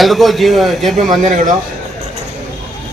ಎಲ್ರಿಗೂ J P ವಂದನೆಗಳು.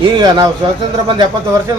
ಈಗ ನಾವು ಸ್ವಾತಂತ್ರ್ಯ ಬಂದು 70 ವರ್ಷ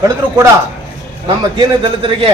ಕಳೆದರೂ ಕೂಡ ನಮ್ಮ ದೀನ ದಲಿತರಿಗೆ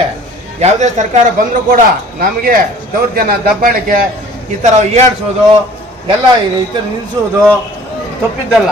ಯಾವುದೇ ಸರ್ಕಾರ ಬಂದರೂ ಕೂಡ ನಮಗೆ ದೌರ್ಜನ್ಯ ದಬ್ಬಾಳಿಕೆ ಈ ಥರ ಏಳ್ಸೋದು ಎಲ್ಲ ಈ ಥರ ನಿಲ್ಲಿಸೋದು ತಪ್ಪಿದ್ದಲ್ಲ.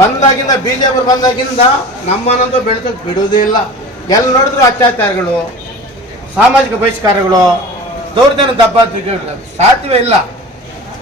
ಬಂದಾಗಿಂದ BJP ಬಂದಾಗಿಂದ ನಮ್ಮನ್ನೊಂದು ಬೆಳೆಸೋಕೆ ಬಿಡುವುದೇ ಇಲ್ಲ. ಎಲ್ಲಿ ನೋಡಿದ್ರು ಅತ್ಯಾಚಾರಗಳು, ಸಾಮಾಜಿಕ ಬಹಿಷ್ಕಾರಗಳು, ದೌರ್ಜನ್ಯ ದಬ್ಬಾಳಿಕೆ ಸಾಧ್ಯವೇ ಇಲ್ಲ.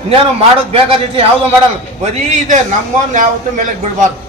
ಇನ್ನೇನು ಮಾಡೋದು ಬೇಕಾದ ಯಾವುದೂ ಮಾಡಲ್ಲ, ಬರೀ ಇದೆ. ನಮ್ಮನ್ನು ಯಾವತ್ತೂ ಮೇಲೆ ಬಿಡಬಾರ್ದು,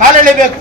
ಕಾಲೆಳಿಬೇಕು.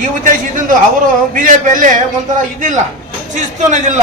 ಈ ಉದ್ದೇಶ ಇದ್ದಂದು ಅವರು BJPಯಲ್ಲಿ ಒಂಥರ ಇದಿಲ್ಲ, ಶಿಸ್ತುನಿಲ್ಲ.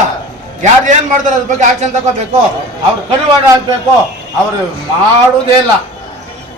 ಯಾರು ಏನು ಮಾಡ್ತಾರೆ ಅದ್ರ ಬಗ್ಗೆ ಆಕ್ಷನ್ ತಗೋಬೇಕು, ಅವ್ರು ಕಡಿವಾಡ ಆಗಬೇಕು. ಅವರು ಮಾಡೋದೇ ಇಲ್ಲ.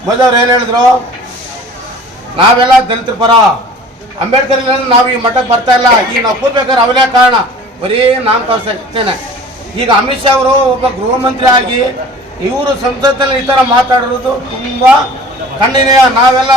ಮೊದಲವ್ರು ಏನು ಹೇಳಿದ್ರು, ನಾವೆಲ್ಲ ದಲಿತರ ಪರ, ಅಂಬೇಡ್ಕರ್ ನಾವು ಈ ಮಟ್ಟಕ್ಕೆ ಬರ್ತಾ ಇಲ್ಲ. ಈಗ ನಾವು ಕೂರ್ಬೇಕಾದ್ರೆ ಅವರೇ ಕಾರಣ, ಬರೀ ನಾನು ತೋರಿಸ್ತೇನೆ. ಈಗ ಅಮಿತ್ ಶಾ ಅವರು ಒಬ್ಬ ಗೃಹ ಮಂತ್ರಿ ಆಗಿ ಇವರು ಸಂಸತ್ತಲ್ಲಿ ಈ ಥರ ಮಾತಾಡಿರೋದು ತುಂಬ ಖಂಡನೀಯ. ನಾವೆಲ್ಲ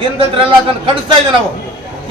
ದೀನದಲಿತರೆಲ್ಲ ಅದನ್ನು ಖಂಡಿಸ್ತಾ ಇದ್ದೀವಿ. ನಾವು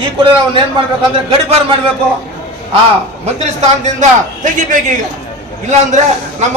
ಈ ಕೂಡ ನಾವು ಏನು ಮಾಡಬೇಕಂದ್ರೆ ಗಡಿಪಾರು ಮಾಡಬೇಕು, ಆ ಮಂತ್ರಿ ಸ್ಥಾನದಿಂದ ತೆಗಿಬೇಕು. ಈಗ ಇಲ್ಲಾಂದರೆ ನಮ್ಮ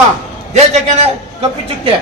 ದೇಶಕ್ಕೇನೆ ಕಪ್ಪಿ ಚುಕ್ಕೆ.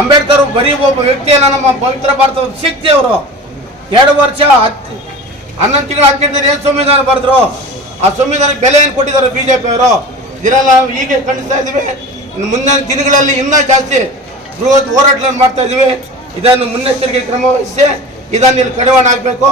ಅಂಬೇಡ್ಕರ್ ಬರೀ ಒಬ್ಬ ವ್ಯಕ್ತಿಯಲ್ಲ, ನಮ್ಮ ಪವಿತ್ರ ಭಾರತದ ಶಕ್ತಿ. ಅವರು 2 ವರ್ಷ 11 ತಿಂಗಳು 10 ದಿನ ಏನು ಸಂವಿಧಾನ ಬರೆದ್ರು, ಆ ಸಂವಿಧಾನಕ್ಕೆ ಬೆಲೆ ಏನು ಕೊಟ್ಟಿದ್ದಾರೆ BJP ಅವರು. ಇದನ್ನೆಲ್ಲ ನಾವು ಹೀಗೆ ಖಂಡಿಸ್ತಾ ಇದ್ದೀವಿ. ಇನ್ನು ಮುಂದಿನ ದಿನಗಳಲ್ಲಿ ಇನ್ನೂ ಜಾಸ್ತಿ ಬೃಹತ್ ಹೋರಾಟಗಳನ್ನು ಮಾಡ್ತಾ ಇದ್ದೀವಿ. ಇದನ್ನು ಮುನ್ನೆಚ್ಚರಿಕೆ ಕ್ರಮ ವಹಿಸಿ ಇದನ್ನು ಇಲ್ಲಿ ಕಡಿವಾಣ ಆಗಬೇಕು.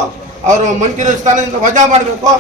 ಅವರು ಮಂತ್ರಿ ಸ್ಥಾನದಿಂದ ವಜಾ ಮಾಡಬೇಕು,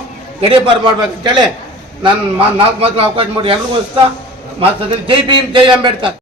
ಗಡೀಪಾರು ಮಾಡಬೇಕು ಅಂತೇಳಿ ನಾನು 4 ಮಾತ್ರ ಅವಕಾಶ ಮಾಡಿ ಎಲ್ರಿಗೂ ಮಾತಾಡ್ತೀನಿ. ಜೈ ಭೀಮ್, ಜೈ ಅಂಬೇಡ್ಕರ್.